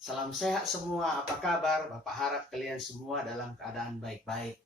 Salam sehat semua, apa kabar? Bapak harap kalian semua dalam keadaan baik-baik.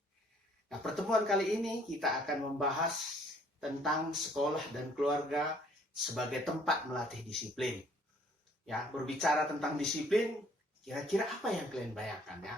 Nah, pertemuan kali ini kita akan membahas tentang sekolah dan keluarga sebagai tempat melatih disiplin. Ya, berbicara tentang disiplin, kira-kira apa yang kalian bayangkan ya?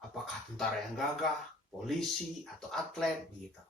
Apakah tentara yang gagah, polisi, atau atlet begitu?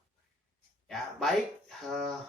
Ya, baik.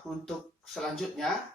Untuk selanjutnya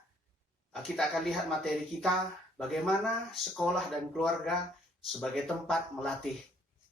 kita akan lihat materi kita bagaimana sekolah dan keluarga sebagai tempat melatih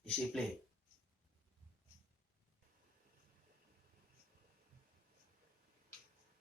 disiplin.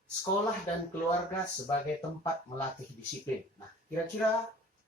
Sekolah dan keluarga sebagai tempat melatih disiplin. Nah, kira-kira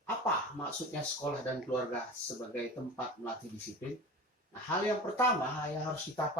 apa maksudnya sekolah dan keluarga sebagai tempat melatih disiplin? Nah, hal yang pertama yang harus kita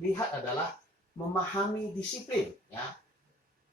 lihat adalah memahami disiplin. Ya,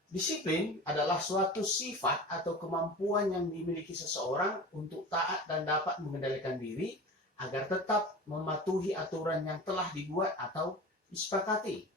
disiplin adalah suatu sifat atau kemampuan yang dimiliki seseorang untuk taat dan dapat mengendalikan diri agar tetap mematuhi aturan yang telah dibuat atau disepakati.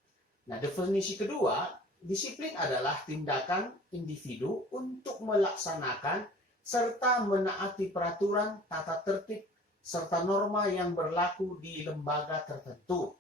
Nah, definisi kedua, disiplin adalah tindakan individu untuk melaksanakan serta menaati peraturan, tata tertib, serta norma yang berlaku di lembaga tertentu.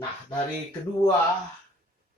Nah, dari kedua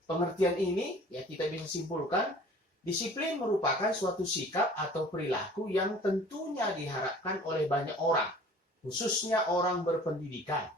pengertian ini, ya kita bisa simpulkan, disiplin merupakan suatu sikap atau perilaku yang tentunya diharapkan oleh banyak orang, khususnya orang berpendidikan.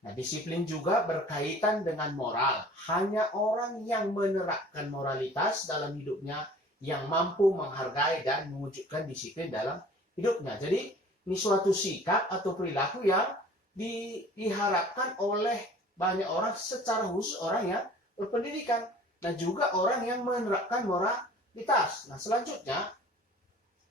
Nah, disiplin juga berkaitan dengan moral. Hanya orang yang menerapkan moralitas dalam hidupnya yang mampu menghargai dan mewujudkan disiplin dalam hidupnya. Jadi, ini suatu sikap atau perilaku yang diharapkan oleh banyak orang, secara khusus orang yang berpendidikan, dan juga orang yang menerapkan moralitas. Nah, selanjutnya,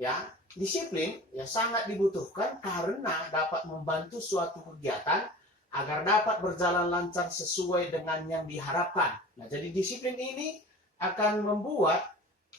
ya, disiplin ya sangat dibutuhkan karena dapat membantu suatu kegiatan agar dapat berjalan lancar sesuai dengan yang diharapkan. Nah, jadi disiplin ini akan membuat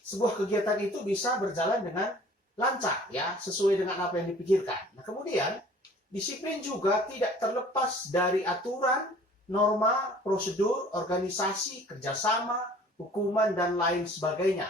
sebuah kegiatan itu bisa berjalan dengan lancar, ya, sesuai dengan apa yang dipikirkan. Nah, kemudian disiplin juga tidak terlepas dari aturan, norma, prosedur, organisasi, kerjasama, hukuman, dan lain sebagainya.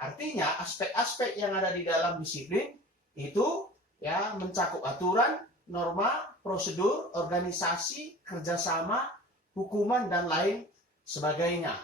Artinya, aspek-aspek yang ada di dalam disiplin itu ya mencakup aturan, norma, prosedur, organisasi, kerjasama, hukuman, dan lain sebagainya.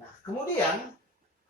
Nah, kemudian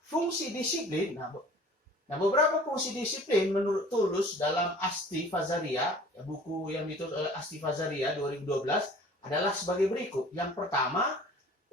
fungsi disiplin. Nah, beberapa fungsi disiplin menurut Tulus dalam Asti Fazaria, buku yang ditulis oleh Asti Fazaria 2012, adalah sebagai berikut. Yang pertama,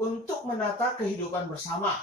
untuk menata kehidupan bersama.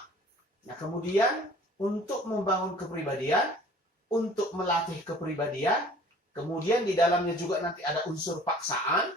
Nah, kemudian untuk membangun kepribadian, untuk melatih kepribadian, kemudian di dalamnya juga nanti ada unsur paksaan,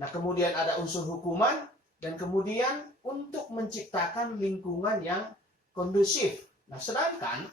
nah kemudian ada unsur hukuman, dan kemudian untuk menciptakan lingkungan yang kondusif. Nah, sedangkan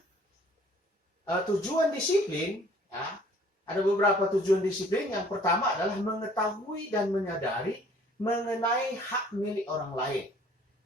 tujuan disiplin, ya, ada beberapa tujuan disiplin. Yang pertama adalah mengetahui dan menyadari mengenai hak milik orang lain.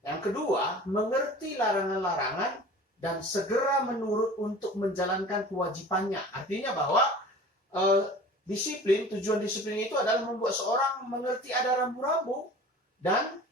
Yang kedua, mengerti larangan-larangan dan segera menurut untuk menjalankan kewajibannya. Artinya bahwa tujuan disiplin itu adalah membuat seorang mengerti ada rambu-rambu dan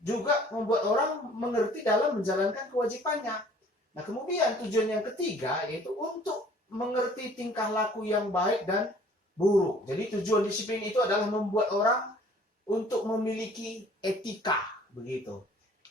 juga membuat orang mengerti dalam menjalankan kewajibannya. Nah, kemudian tujuan yang ketiga yaitu untuk mengerti tingkah laku yang baik dan buruk. Jadi tujuan disiplin itu adalah membuat orang untuk memiliki etika, begitu.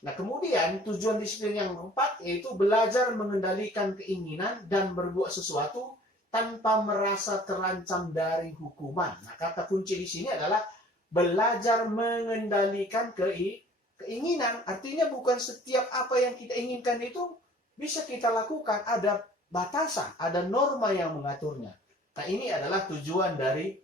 Nah, kemudian tujuan disiplin yang keempat yaitu belajar mengendalikan keinginan dan berbuat sesuatu tanpa merasa terancam dari hukuman. Nah, kata kunci di sini adalah belajar mengendalikan keinginan. Artinya bukan setiap apa yang kita inginkan itu bisa kita lakukan. Ada batasan, ada norma yang mengaturnya. Nah, ini adalah tujuan dari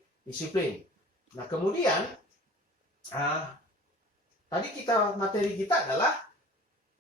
disiplin. Nah, kemudian tadi materi kita adalah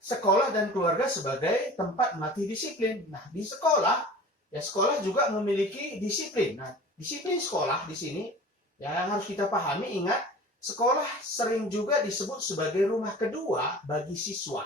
sekolah dan keluarga sebagai tempat melatih disiplin. Nah, di sekolah, ya sekolah juga memiliki disiplin. Nah, disiplin sekolah di sini yang harus kita pahami, ingat, sekolah sering juga disebut sebagai rumah kedua bagi siswa.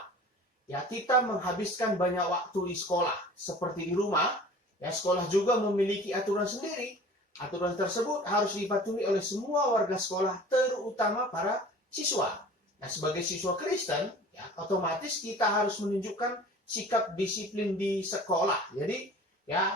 Ya, kita menghabiskan banyak waktu di sekolah seperti di rumah. Ya, sekolah juga memiliki aturan sendiri. Aturan tersebut harus dipatuhi oleh semua warga sekolah, terutama para siswa. Nah, sebagai siswa Kristen, ya, otomatis kita harus menunjukkan sikap disiplin di sekolah. Jadi, ya,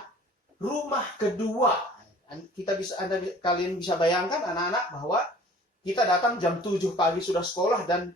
rumah kedua Kalian bisa bayangkan anak-anak bahwa kita datang jam 7 pagi sudah sekolah dan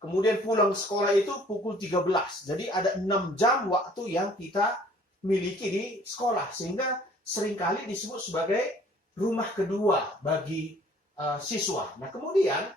kemudian pulang sekolah itu pukul 13. Jadi ada 6 jam waktu yang kita miliki di sekolah, sehingga seringkali disebut sebagai rumah kedua bagi siswa. Nah, kemudian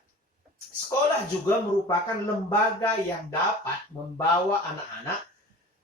sekolah juga merupakan lembaga yang dapat membawa anak-anak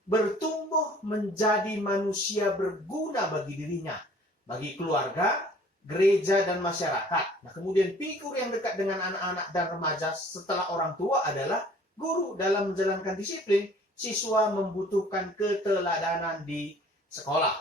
bertumbuh menjadi manusia berguna bagi dirinya, bagi keluarga, gereja, dan masyarakat. Nah, kemudian figur yang dekat dengan anak-anak dan remaja setelah orang tua adalah guru. Dalam menjalankan disiplin, siswa membutuhkan keteladanan di sekolah.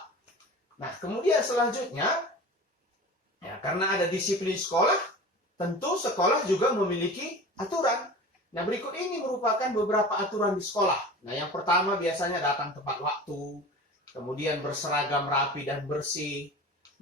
Nah, kemudian selanjutnya, ya, karena ada disiplin sekolah, tentu sekolah juga memiliki aturan. Nah, berikut ini merupakan beberapa aturan di sekolah. Nah, yang pertama biasanya datang tepat waktu, kemudian berseragam rapi dan bersih,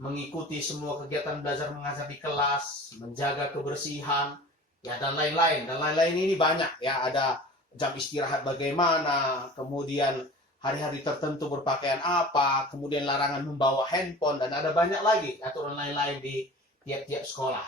mengikuti semua kegiatan belajar mengajar di kelas, menjaga kebersihan, ya, dan lain-lain. Dan lain-lain ini banyak, ya, ada jam istirahat bagaimana, kemudian hari-hari tertentu berpakaian apa, kemudian larangan membawa handphone, dan ada banyak lagi aturan lain-lain di tiap-tiap sekolah.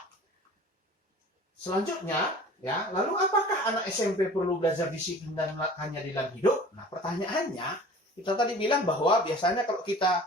Selanjutnya, ya, lalu apakah anak SMP perlu belajar disiplin dan melakukannya dalam hidup? Nah, pertanyaannya, kita tadi bilang bahwa biasanya kalau kita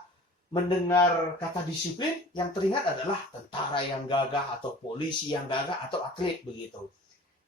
mendengar kata disiplin, yang teringat adalah tentara yang gagah, atau polisi yang gagah, atau atlet begitu.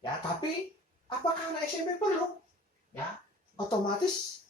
Ya, tapi apakah anak SMP perlu? Ya, otomatis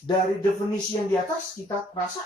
dari definisi yang di atas kita rasa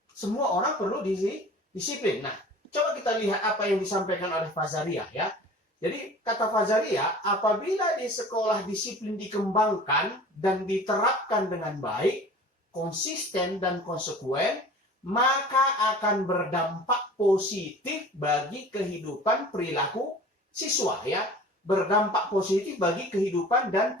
semua orang perlu disiplin. Nah, coba kita lihat apa yang disampaikan oleh Fazaria, ya. Jadi kata Fazaria, apabila di sekolah disiplin dikembangkan dan diterapkan dengan baik, konsisten dan konsekuen, maka akan berdampak positif bagi kehidupan perilaku siswa, ya. Berdampak positif bagi kehidupan dan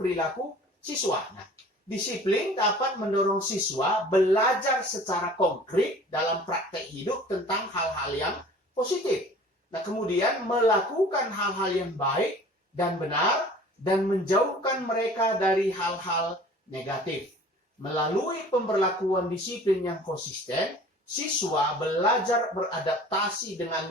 perilaku siswa. Nah, disiplin dapat mendorong siswa belajar secara konkret dalam praktek hidup tentang hal-hal yang positif. Nah, kemudian melakukan hal-hal yang baik dan benar dan menjauhkan mereka dari hal-hal negatif. Melalui pemberlakuan disiplin yang konsisten, siswa belajar beradaptasi dengan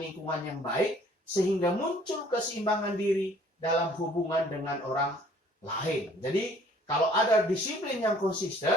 lingkungan yang baik sehingga muncul keseimbangan diri dalam hubungan dengan orang lain. Jadi, kalau ada disiplin yang konsisten,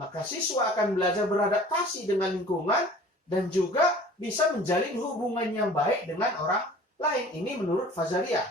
maka siswa akan belajar beradaptasi dengan lingkungan dan juga bisa menjalin hubungan yang baik dengan orang lain. Ini menurut Fazaria.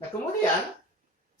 Nah, kemudian,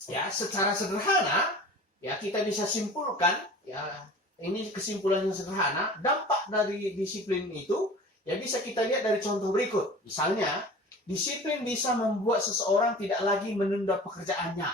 ya, secara sederhana, ya, kita bisa simpulkan, ya, ini kesimpulan yang sederhana, dampak dari disiplin itu, ya, bisa kita lihat dari contoh berikut. Misalnya, disiplin bisa membuat seseorang tidak lagi menunda pekerjaannya,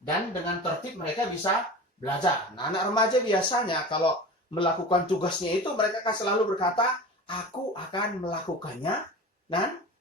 dan dengan tertib mereka bisa belajar. Nah, anak remaja biasanya kalau melakukan tugasnya itu, mereka akan selalu berkata, aku akan melakukannya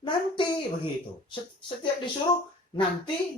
nanti, begitu. Setiap disuruh nanti,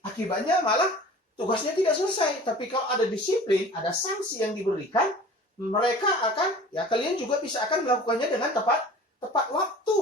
akibatnya malah tugasnya tidak selesai. Tapi kalau ada disiplin, ada sanksi yang diberikan, mereka akan, ya, kalian juga akan melakukannya dengan tepat waktu.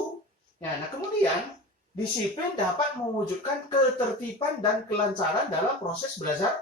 Ya, nah, kemudian disiplin dapat mewujudkan ketertiban dan kelancaran dalam proses belajar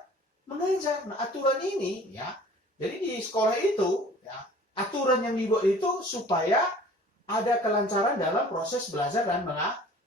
mengajar. Nah, aturan ini, ya, jadi di sekolah itu, ya, aturan yang dibuat itu supaya ada kelancaran dalam proses belajar dan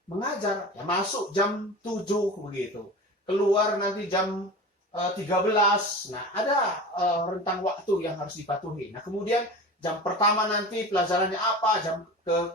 mengajar. Ya, masuk jam 7 begitu. Keluar nanti jam 13. Nah, ada rentang waktu yang harus dipatuhi. Nah, kemudian jam pertama nanti pelajarannya apa, jam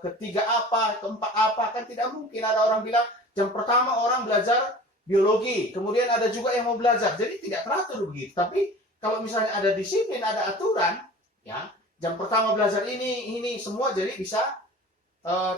ketiga apa, keempat apa, kan tidak mungkin ada orang bilang jam pertama orang belajar biologi, kemudian ada juga yang mau belajar. Jadi tidak teratur begitu. Tapi kalau misalnya ada disiplin, ada aturan, ya, jam pertama belajar ini semua jadi bisa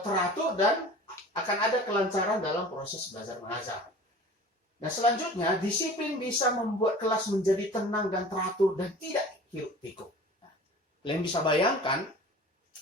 teratur dan akan ada kelancaran dalam proses belajar mengajar. Nah, selanjutnya, disiplin bisa membuat kelas menjadi tenang dan teratur dan tidak hiruk-pikuk. Nah, kalian bisa bayangkan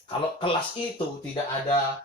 kalau kelas itu tidak ada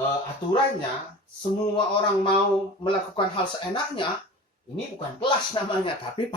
aturannya, semua orang mau melakukan hal seenaknya, ini bukan kelas namanya, tapi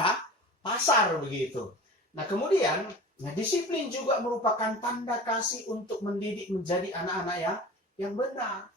pasar begitu. Nah, kemudian, nah, disiplin juga merupakan tanda kasih untuk mendidik menjadi anak-anak yang benar.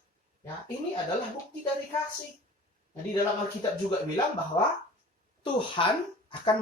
Ya, ini adalah bukti dari kasih. Nah, di dalam Alkitab juga bilang bahwa Tuhan akan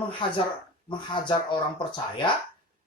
menghajar orang percaya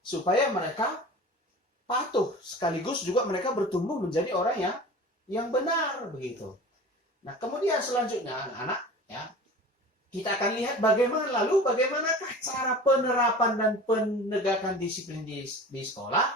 supaya mereka patuh, sekaligus juga mereka bertumbuh menjadi orang yang benar begitu. Nah, kemudian selanjutnya anak-anak ya, kita akan lihat bagaimanakah cara penerapan dan penegakan disiplin di sekolah.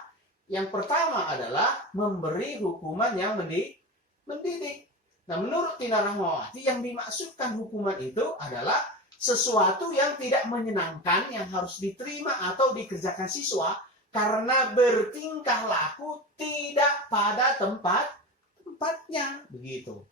Yang pertama adalah memberi hukuman yang mendidik. Nah, menurut Tina Rahmawati, yang dimaksudkan hukuman itu adalah sesuatu yang tidak menyenangkan yang harus diterima atau dikerjakan siswa karena bertingkah laku tidak pada tempatnya begitu.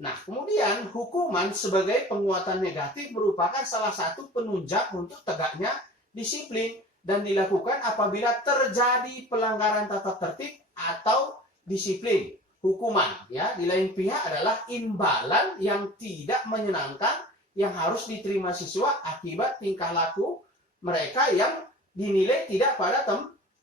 Nah, kemudian hukuman sebagai penguatan negatif merupakan salah satu penunjang untuk tegaknya disiplin dan dilakukan apabila terjadi pelanggaran tata tertib atau disiplin. Hukuman ya di lain pihak adalah imbalan yang tidak menyenangkan yang harus diterima siswa akibat tingkah laku mereka yang dinilai tidak pada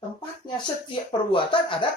tempatnya. Setiap perbuatan ada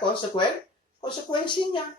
konsekuensinya.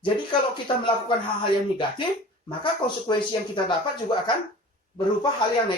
Jadi kalau kita melakukan hal-hal yang negatif, maka konsekuensi yang kita dapat juga akan berupa hal yang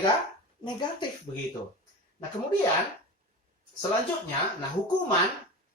negatif begitu. Nah, kemudian selanjutnya, hukuman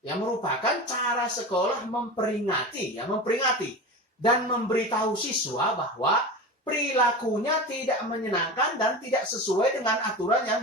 yang merupakan cara sekolah memperingati dan memberitahu siswa bahwa perilakunya tidak menyenangkan dan tidak sesuai dengan aturan yang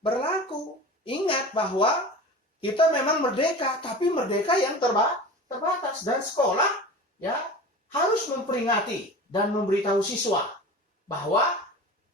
berlaku. Ingat bahwa kita memang merdeka, tapi merdeka yang terbatas, dan sekolah ya harus memperingati dan memberitahu siswa bahwa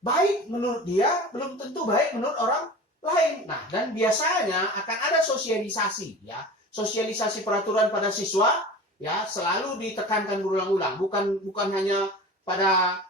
baik menurut dia belum tentu baik menurut orang lain. Nah, dan biasanya akan ada sosialisasi ya. Sosialisasi peraturan pada siswa ya selalu ditekankan berulang-ulang, bukan hanya pada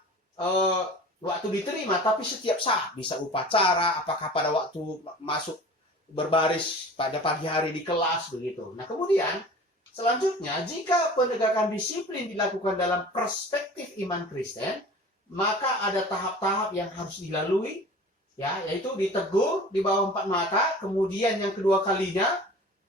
waktu diterima, tapi setiap saat, bisa upacara, apakah pada waktu masuk berbaris pada pagi hari di kelas begitu. Nah, kemudian selanjutnya, jika penegakan disiplin dilakukan dalam perspektif iman Kristen, maka ada tahap-tahap yang harus dilalui, ya, yaitu ditegur di bawah 4 mata, kemudian yang kedua kalinya,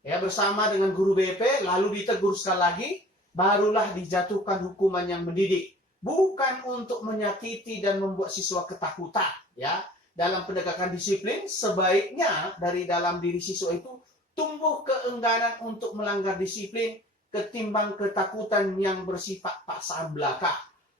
ya, bersama dengan guru BP, lalu ditegur sekali lagi, barulah dijatuhkan hukuman yang mendidik. Bukan untuk menyakiti dan membuat siswa ketakutan, ya. Dalam penegakan disiplin, sebaiknya dari dalam diri siswa itu tumbuh keengganan untuk melanggar disiplin ketimbang ketakutan yang bersifat paksaan belaka.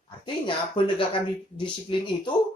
Artinya penegakan disiplin itu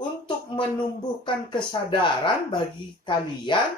untuk menumbuhkan kesadaran bagi kalian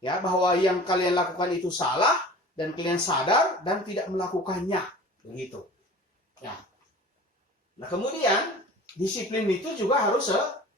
ya bahwa yang kalian lakukan itu salah dan kalian sadar dan tidak melakukannya begitu. Ya. Nah, kemudian disiplin itu juga harus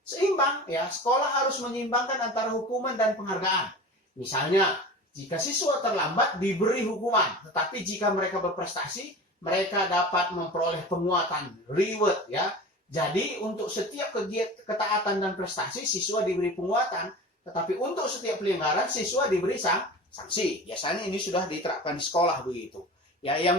seimbang ya. Sekolah harus menyeimbangkan antara hukuman dan penghargaan. Misalnya, jika siswa terlambat diberi hukuman, tetapi jika mereka berprestasi, mereka dapat memperoleh penguatan, reward ya. Jadi untuk setiap ketaatan dan prestasi siswa diberi penguatan, tetapi untuk setiap pelanggaran siswa diberi sanksi. Biasanya ini sudah diterapkan di sekolah begitu. Ya, yang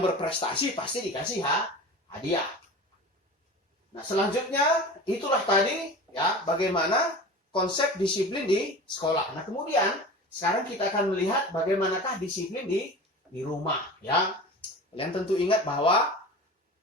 berprestasi pasti dikasih hadiah. Nah, selanjutnya itulah tadi ya bagaimana konsep disiplin di sekolah. Nah, kemudian sekarang kita akan melihat bagaimanakah disiplin di rumah ya. Kalian tentu ingat bahwa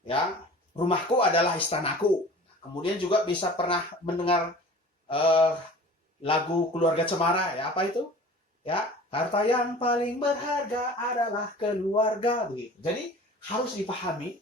ya rumahku adalah istanaku. Kemudian juga bisa pernah mendengar lagu Keluarga Cemara ya, apa itu? Ya, harta yang paling berharga adalah keluarga begitu. Jadi harus dipahami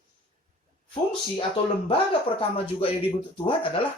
fungsi atau lembaga pertama juga yang dibentuk Tuhan adalah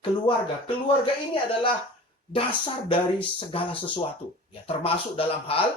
keluarga. Keluarga ini adalah dasar dari segala sesuatu, ya, termasuk dalam hal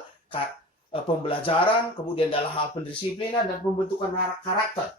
pembelajaran, kemudian dalam hal pendisiplinan dan pembentukan karakter.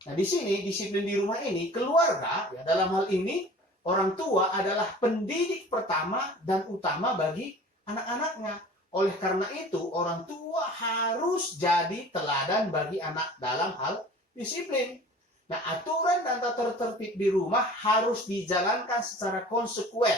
Nah, di sini disiplin di rumah ini, keluarga, ya, dalam hal ini orang tua adalah pendidik pertama dan utama bagi anak-anaknya. Oleh karena itu, orang tua harus jadi teladan bagi anak dalam hal disiplin. Nah, aturan dan tata tertib di rumah harus dijalankan secara konsekuen.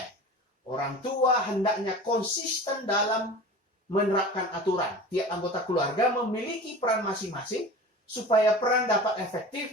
Orang tua hendaknya konsisten dalam menerapkan aturan. Tiap anggota keluarga memiliki peran masing-masing supaya peran dapat efektif.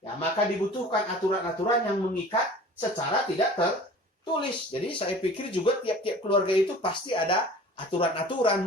Ya, maka dibutuhkan aturan-aturan yang mengikat secara tidak tertulis. Jadi saya pikir juga tiap-tiap keluarga itu pasti ada aturan-aturan.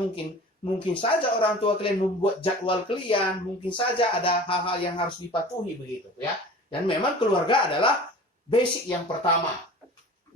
Mungkin saja orang tua kalian membuat jadwal kalian, mungkin saja ada hal-hal yang harus dipatuhi begitu ya. Dan memang keluarga adalah basic yang pertama.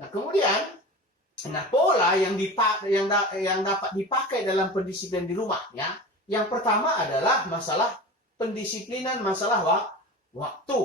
Nah, kemudian pola yang dapat dipakai dalam pendisiplinan di rumah ya. Yang pertama adalah masalah pendisiplinan, masalah waktu.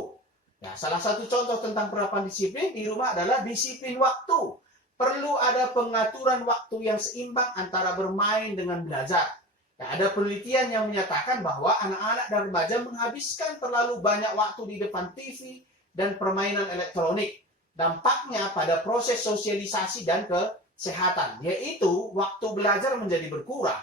Ya, salah satu contoh tentang penerapan disiplin di rumah adalah disiplin waktu. Perlu ada pengaturan waktu yang seimbang antara bermain dengan belajar. Ya, ada penelitian yang menyatakan bahwa anak-anak dan remaja menghabiskan terlalu banyak waktu di depan TV dan permainan elektronik. Dampaknya pada proses sosialisasi dan kesehatan, yaitu waktu belajar menjadi berkurang.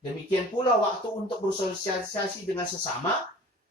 Demikian pula waktu untuk bersosialisasi dengan sesama.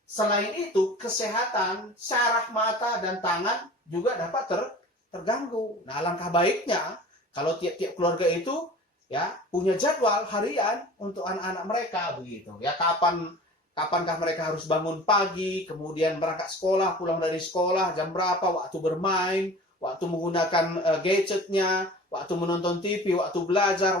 Selain itu, kesehatan syaraf mata dan tangan juga dapat terganggu. Nah, alangkah baiknya kalau tiap-tiap keluarga itu ya punya jadwal harian untuk anak-anak mereka begitu. Ya, kapankah mereka harus bangun pagi, kemudian berangkat sekolah, pulang dari sekolah, jam berapa, waktu bermain, waktu menggunakan gadgetnya, waktu menonton TV, waktu belajar,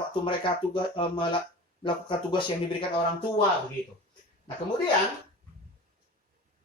waktu mereka melakukan tugas yang diberikan orang tua begitu. Nah, kemudian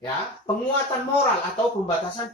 ya, penguatan moral atau pembatasan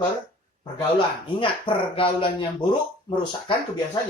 pergaulan. Ingat, pergaulan yang buruk merusakkan kebiasaan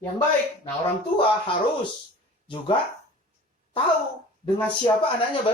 yang baik. Nah, orang tua harus juga tahu dengan siapa anaknya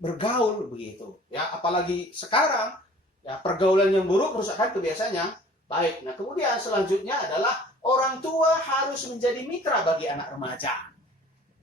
bergaul begitu. Ya, apalagi sekarang ya pergaulan yang buruk merusakkan kebiasaan yang baik. Nah, kemudian selanjutnya adalah orang tua harus menjadi mitra bagi anak remaja.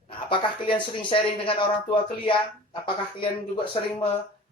Nah, apakah kalian sering sharing dengan orang tua kalian? Apakah kalian juga sering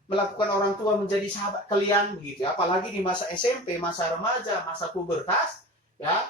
melakukan orang tua menjadi sahabat kalian begitu ya? Apalagi di masa SMP, masa remaja, masa pubertas, ya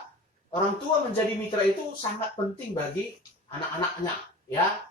orang tua menjadi mitra itu sangat penting bagi anak-anaknya, ya.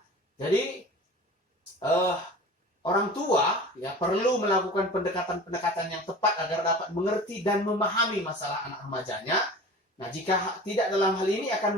Jadi orang tua ya perlu melakukan pendekatan-pendekatan yang tepat agar dapat mengerti dan memahami masalah anak remajanya. Nah, jika tidak dalam hal ini akan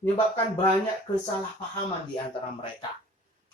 menyebabkan banyak kesalahpahaman di antara mereka.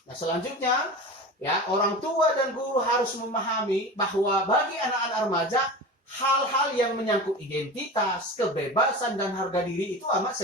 Nah, selanjutnya ya, orang tua dan guru harus memahami bahwa bagi anak-anak remaja, hal-hal yang menyangkut identitas, kebebasan, dan harga diri itu amat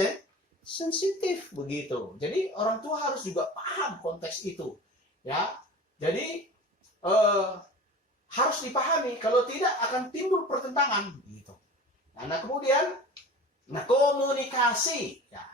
sensitif begitu. Jadi orang tua harus juga paham konteks itu. Ya, jadi harus dipahami. Kalau tidak akan timbul pertentangan gitu. Nah, kemudian, komunikasi. Ya,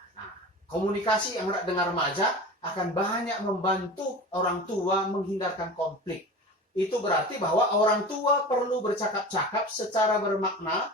komunikasi yang dengan remaja akan banyak membantu orang tua menghindarkan konflik. Itu berarti bahwa orang tua perlu bercakap-cakap secara bermakna,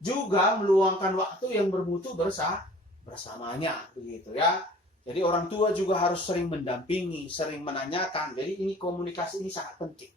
juga meluangkan waktu yang bermutu bersamanya, begitu ya. Jadi orang tua juga harus sering mendampingi, sering menanyakan. Jadi ini komunikasi ini sangat penting,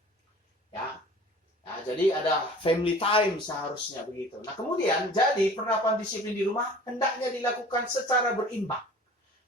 ya. Nah, jadi ada family time seharusnya begitu. Nah, kemudian jadi penerapan disiplin di rumah hendaknya dilakukan secara berimbang.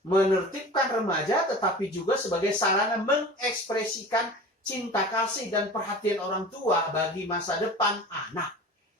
Menertibkan remaja tetapi juga sebagai sarana mengekspresikan cinta kasih dan perhatian orang tua bagi masa depan anak.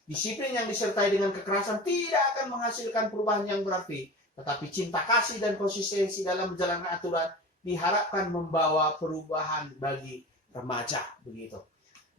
Disiplin yang disertai dengan kekerasan tidak akan menghasilkan perubahan yang berarti, tetapi cinta kasih dan konsistensi dalam menjalankan aturan diharapkan membawa perubahan bagi remaja begitu.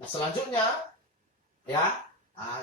Nah, selanjutnya ya,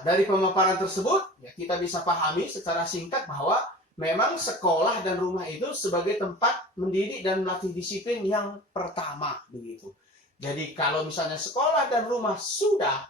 dari pemaparan tersebut ya kita bisa pahami secara singkat bahwa memang sekolah dan rumah itu sebagai tempat mendidik dan melatih disiplin yang pertama begitu. Jadi kalau misalnya sekolah dan rumah sudah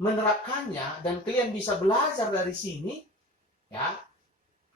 menerapkannya dan kalian bisa belajar dari sini, ya,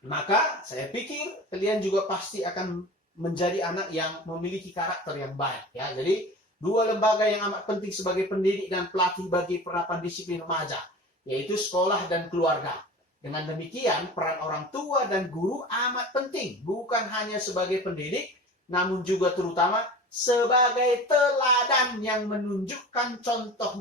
maka saya pikir kalian juga pasti akan menjadi anak yang memiliki karakter yang baik. Ya, jadi dua lembaga yang amat penting sebagai pendidik dan pelatih bagi penerapan disiplin remaja, yaitu sekolah dan keluarga. Dengan demikian, peran orang tua dan guru amat penting, bukan hanya sebagai pendidik, namun juga terutama sebagai teladan yang menunjukkan contoh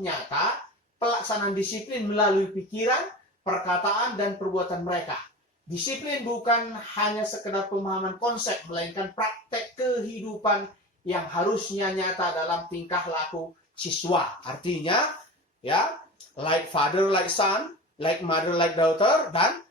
nyata pelaksanaan disiplin melalui pikiran, perkataan, dan perbuatan mereka. Disiplin bukan hanya sekedar pemahaman konsep, melainkan praktek kehidupan yang harusnya nyata dalam tingkah laku siswa. Artinya, ya, like father, like son, like mother, like daughter, dan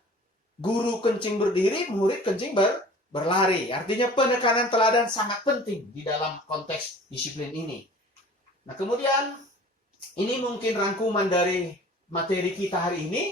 guru kencing berdiri, murid kencing berlari. Artinya penekanan teladan sangat penting di dalam konteks disiplin ini. Nah, kemudian ini mungkin rangkuman dari materi kita hari ini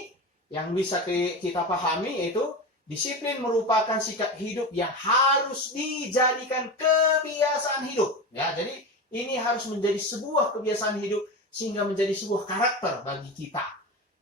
yang bisa kita pahami, yaitu disiplin merupakan sikap hidup yang harus dijadikan kebiasaan hidup. Ya, jadi ini harus menjadi sebuah kebiasaan hidup sehingga menjadi sebuah karakter bagi kita.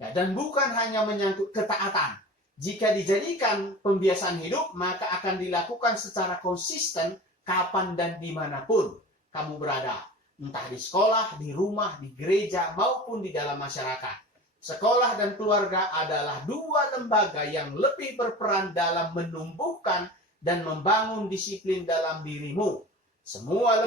Ya, dan bukan hanya menyangkut ketaatan. Jika dijadikan pembiasaan hidup, maka akan dilakukan secara konsisten kapan dan dimanapun. kamu berada, entah di sekolah, di rumah, di gereja, maupun di dalam masyarakat. Sekolah dan keluarga adalah dua lembaga yang lebih berperan dalam menumbuhkan dan membangun disiplin dalam dirimu. Semua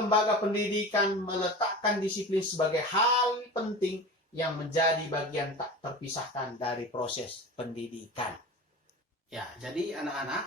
lembaga pendidikan meletakkan disiplin sebagai hal penting yang menjadi bagian tak terpisahkan dari proses pendidikan. Ya, jadi anak-anak,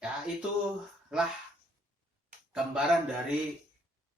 ya itulah gambaran dari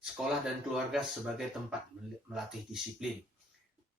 sekolah dan keluarga sebagai tempat melatih disiplin.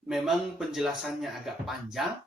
Memang penjelasannya agak panjang,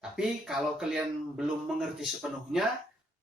tapi kalau kalian belum mengerti sepenuhnya,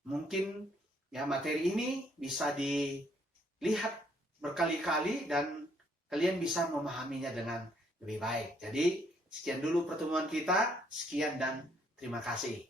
mungkin ya materi ini bisa dilihat berkali-kali dan kalian bisa memahaminya dengan lebih baik. Jadi sekian dulu pertemuan kita, sekian dan terima kasih.